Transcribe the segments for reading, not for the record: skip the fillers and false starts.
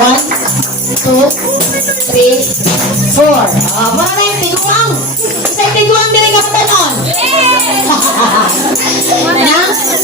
1, 2, 3, 4. Muna na yung tiguang. Isa yung tiguang din ang kapatanon. Ano?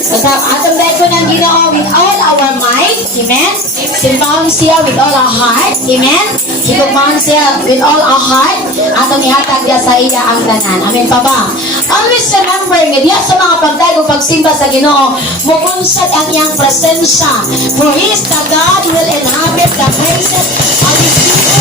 Basta atong dahil ko ng Ginoo with all our might. Amen? Simbahan siya with all our heart. Amen? Higugmahan siya with all our heart. Atong ihatag niya sa iya ang tanan. Amen pa ba? Always remember nga diya sa mga pagdayo pagsimba sa Ginoo, mukunsad ang iyang presensya. For He is the God who will inhabit the praises of His people.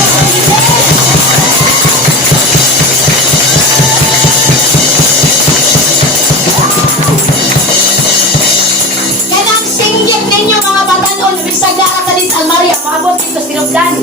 Kanang singgit ninyo mga batanon, bisag na ka din ang Maria, maabot dito sinugdan.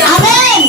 Amen!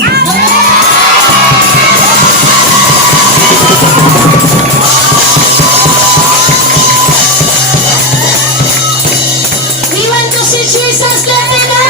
We want to see Jesus, let me know!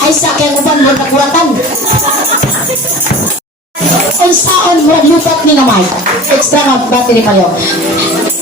Ay sa kaya uban mo nakuratan. Unsaon mo lupat ni namay. Extra mag-battery kayo.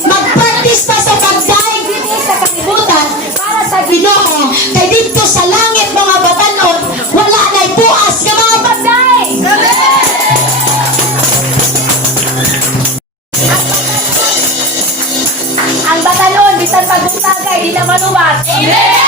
Mag-practice pa sa pagdaig dito sa kalibutan para sa Ginoo. Kay dito sa langit mga batanon, wala na'y buas ka mga pagdaig. Ang batanon, bisan pagbuntagay, di na manubat. Amen!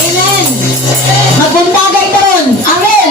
Amen. Magbundagay karon. Amen.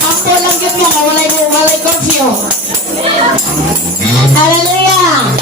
Ako lang yun mo, walay curfew. Hallelujah.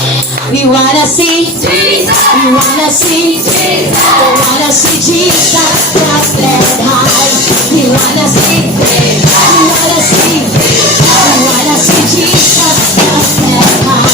We wanna see Jesus. We wanna see Jesus. We wanna see Jesus lifted high. We wanna see Jesus. We wanna see Jesus. We wanna see Jesus lifted high.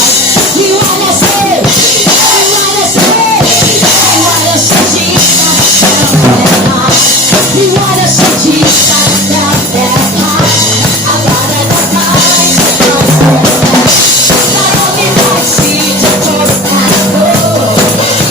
We wanna see. We wanna see. We wanna see Jesus lifted high. We wanna see Jesus lifted high. I gotta know my not only I see the Jordan road,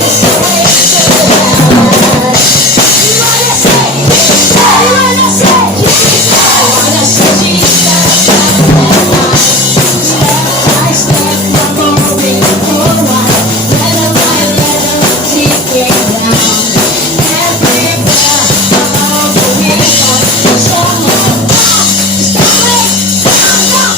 it's the way to heaven. You wanna say, Jesus. I wanna see Jesus.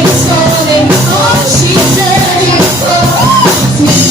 It's falling, oh, she's ready for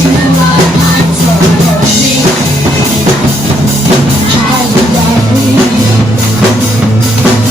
you are mine for me. How you love me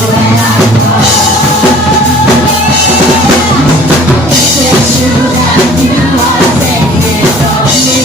when I go. Is it true that you are taking from me?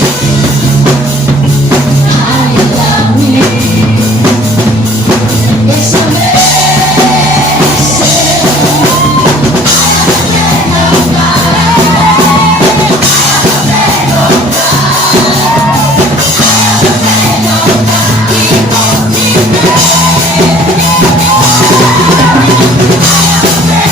How you love me? It's amazing.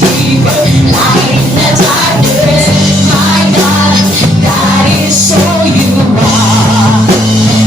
keeper, light in the darkness. My God, that is who you are.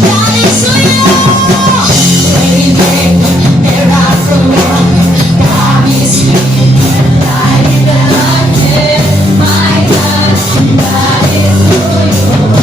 That is who you are. Waymaker, miracle worker, promise keeper, light in the darkness. My God, that is who you are.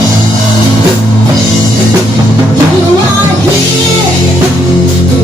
You are here,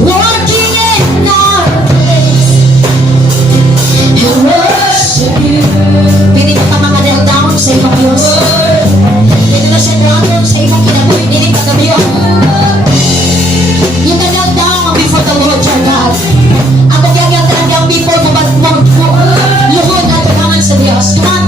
working in our place. I worship you. Pili ka pa mga down sa ibang Diyos. Pili ka siya down sa ibang kinabuhi. Pili ka kami yun. You can kneel down before the Lord your God. Ako kaya talagang before mo luhod na tulangan sa Diyos. Come on.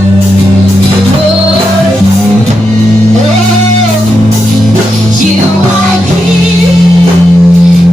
You are here,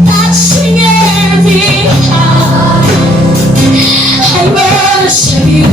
touching every heart. I worship you.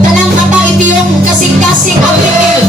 Talang kapait yung kasing-kasing apel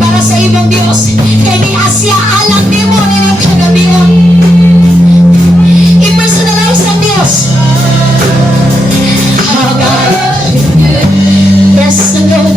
para sa ibang Diyos. Kaya ni Asya, alam ni mo na yung kagabi mo. I-personalize ang Diyos. How God, bless the Lord.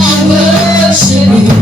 I worship you.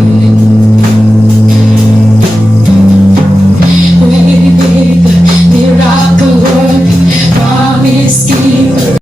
Waymaker, miracle worker, promise keeper.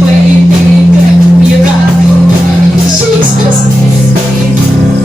Waymaker, miracle worker, Jesus.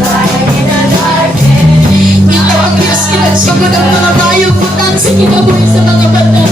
Light in the darkness. Ito ang Diyos, kinagsugod ang mga bayong putan sa kinabuhi sa mga bata.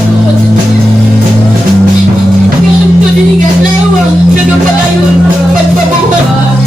Ngayon ko dinigan lawa, nagapalayon, pagpabuhan.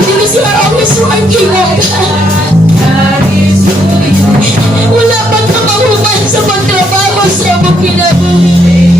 Because you are always working, oh God. Wala pang kamahuman sa pagtrabaho sa mong kinabuhi.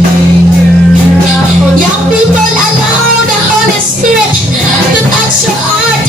Young people, allow the Holy Spirit to touch your heart.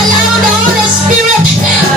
Allow the Holy Spirit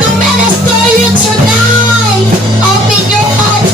to minister you tonight. Open your heart.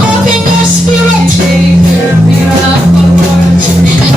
Open your spirit.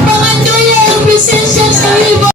Panganduya ang presensya sa iyo.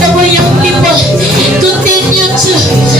Our young people, continue to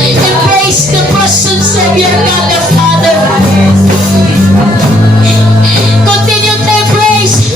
embrace the presence of your God the Father. Continue to embrace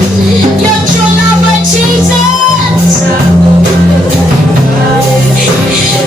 your true lover, Jesus.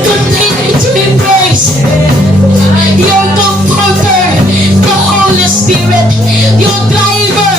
Continue to embrace your comforter, the Holy Spirit, your driver,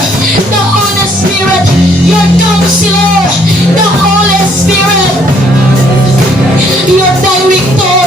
the Holy Spirit, your counselor, the Holy Spirit, your director,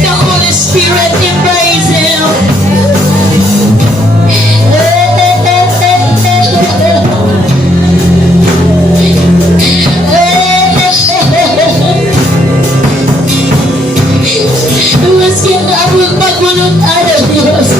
the Holy Spirit. Embrace Him. Mas kinabot magbulot araw Diyos.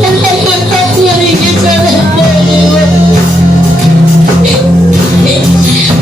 Ang lagot at maligid sa lahat.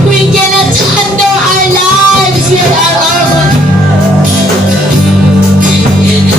We cannot handle our lives with our own.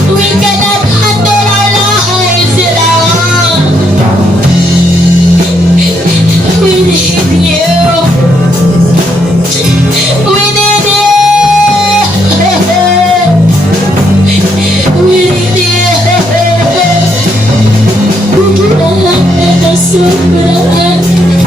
We cannot handle our lives with our own. We need you. We need you. We need you. Kinahangan na sobrang,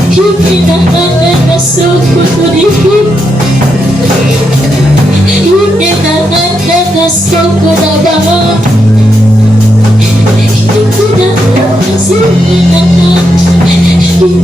kinahangan na sobrang, kinahangan na sobrang,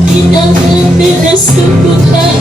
kinahangan na sobrang.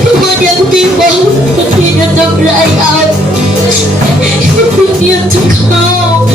Come on, young people, continue to cry out. Continue to come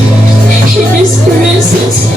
in His presence.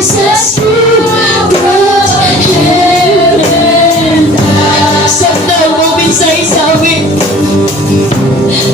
Jesus, you brought heaven down. Sometimes we'll be saying something.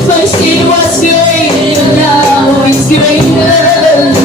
My sin was great, now it's greater.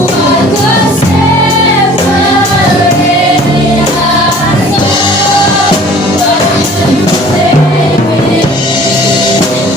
What could separate us?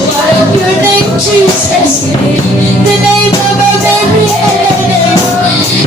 What of your name, Jesus? The name above every name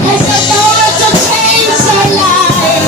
has the power to change our life.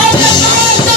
Has the power to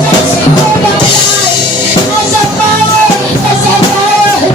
transform our life. Has the power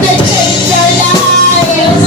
to change our lives.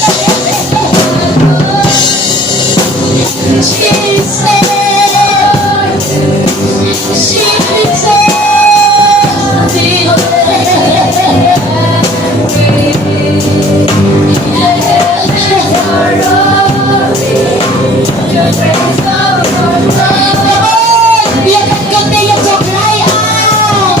You can continue to cry out.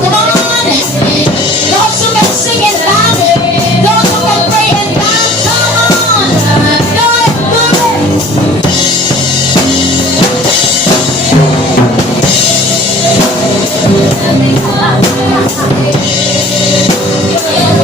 Come on. Those who can sing and dance. Those who can pray and dance. Come on. Do it.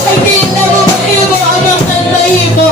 Hindi na mahibo ang mga nahibo.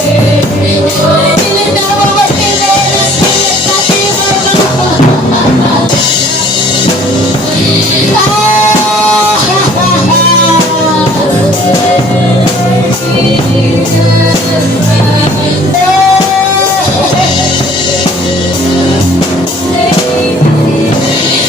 Hindi na mahibo.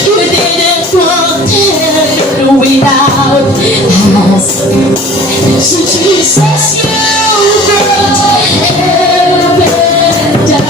You didn't want heaven without us. So Jesus, you brought heaven down.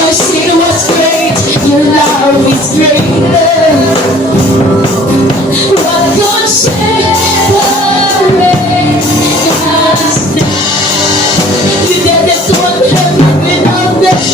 Our sin was great, your love is greater. What could separate us now? You didn't want heaven without us.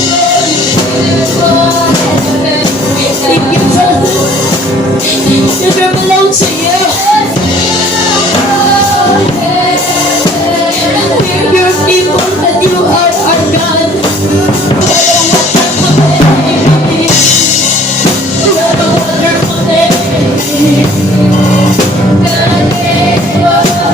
Thank you, Father. It belongs to you. We're your people and you are our God. What a wonderful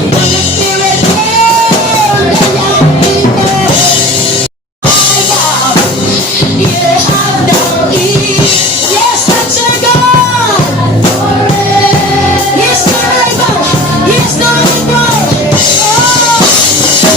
Holy Spirit, you have no ease. Yes, that's your God. He's terrible. He's terrible. Oh,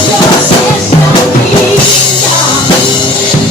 yours is the kingdom.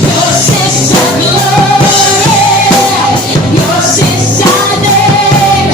Yours is the glory. Yours is the name.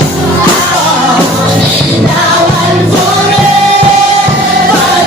Now and forever,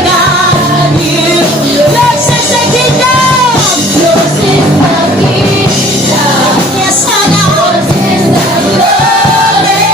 God, yours is the kingdom. Yours is the kingdom. Yes, I know. Yours is the glory.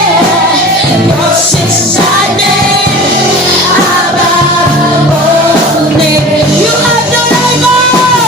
Yours is the name above all names. You have the rival.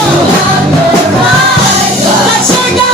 You have the rival. That's your God.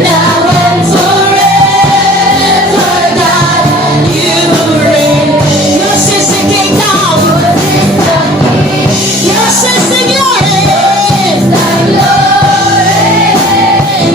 Now and forever, God, you reign. Yours is the kingdom. Yours is the glory.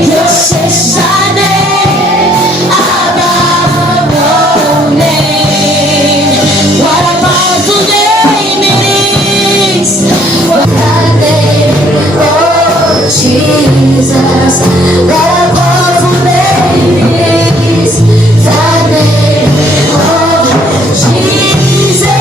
Yours is the name above all names. What a powerful name it is. What a name, oh Jesus. What a powerful name it is. The name of Jesus.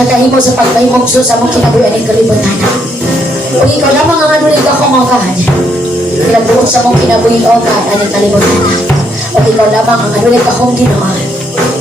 Nagahimo sa pagpahimugso sa mong kinabuyan ng kalibutan. Kung ikaw lamang ang anulig ako mo God, pinagbuot sa mong kinabuhi o God, anong kalibutan. Kung ikaw lamang ang anulig akong ginawa,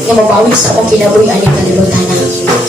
yung mabawi sa mong kinabuhi anong kalibutan.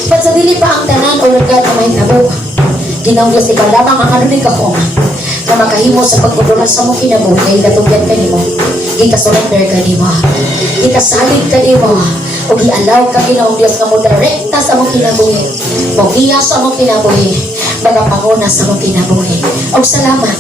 Ba't sa dili pa ang tanan o nagad na may tabo, Ginoong Diyos, ikaw lamang ang anulig ako na makahimo sa pagkudulas sa mong kinabuhi, kaya katugyan ka nimo, ikasurrender ka nimo, ikasalig ka nimo, o gialaw ka Ginoong Diyos nga mo direkta sa mong kinabuhi, mo iya sa mong kinabuhi, magapanguna sa mong kinabuhi. O salamat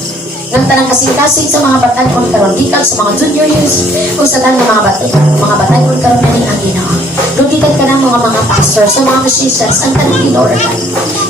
ng tanang kasing-kasing sa mga batan-on karon, gikan sa mga junior years, kung sa tanang mga batan-on karon na ni ang Ginoo. Lugikan ka ng mga pastor, sa mga musicians, ang tanang Lord.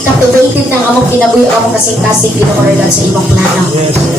Captivated ng among kinabuhi, among kasing-kasing Ginoo Lord sa imong plano.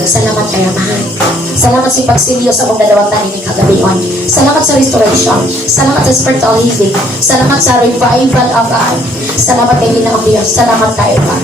Salamat kay Amahan. Salamat sa pagsilyo sa mong dalawang tanin ni kagabion. Salamat sa restoration. Salamat sa spiritual healing. Salamat sa revival of God. Salamat kay Ginoong Diyos. Salamat kayo pa.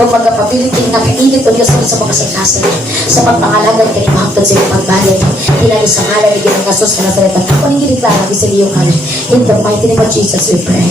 Kung magkapability na kainit o Diyos sa mga kasing-kasing sa pagpangalagan kay Mahangtod sa iyong pagbalik. Ilan isang ngalan ni Ginoong Gasos ka na sa ito. Kung hindi deklara, isiliyo kami. In the mighty name of Jesus we pray.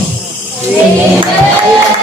Amen.